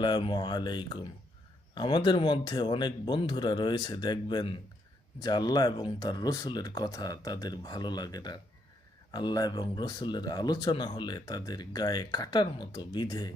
আসসালামু আলাইকুম। আমাদের মধ্যে অনেক বন্ধুরা রয়েছে, দেখবেন যে আল্লাহ এবং তার রসুলের কথা তাদের ভালো লাগে না। আল্লাহ এবং রসুলের আলোচনা হলে তাদের গায়ে কাটার মতো বিধে।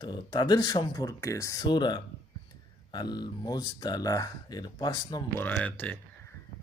তো তাদের সম্পর্কে সূরা আল মুজদালাহ এর 5 নম্বর আয়াতে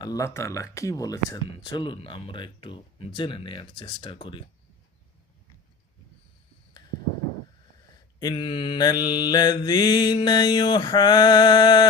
আল্লাহ তাআলা কি বলেছেন, চলুন আমরা একটু জেনে নেওয়ার চেষ্টা করি। إن الذين يحادون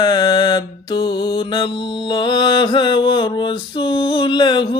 الله ورسوله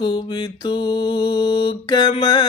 كبتوا كما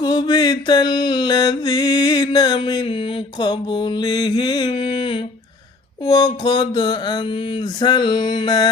كبت الذين من قبلهم وقد أنزلنا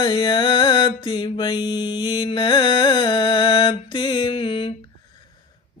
آيات بينات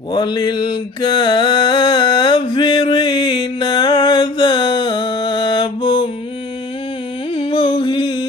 وللكافرين عذاب مهين।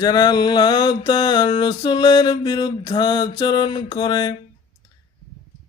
যারা আল্লাহ তার রসুলের বিরুদ্ধাচরণ করে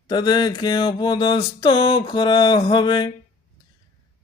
তাদেরকে অপদস্থ করা হবে,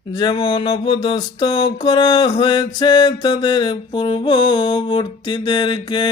যেমন অপদস্থ করা হয়েছে তাদের পূর্ববর্তীদেরকে।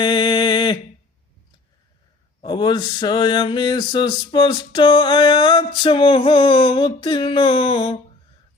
অবশ্যই আমি সুস্পষ্ট আয়াতসমূহ অবতীর্ণ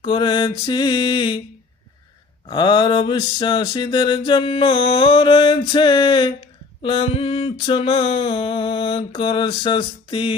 করেছি, আর অবিশ্বাসীদের জন্য রয়েছে লাঞ্ছনাকর শাস্তি।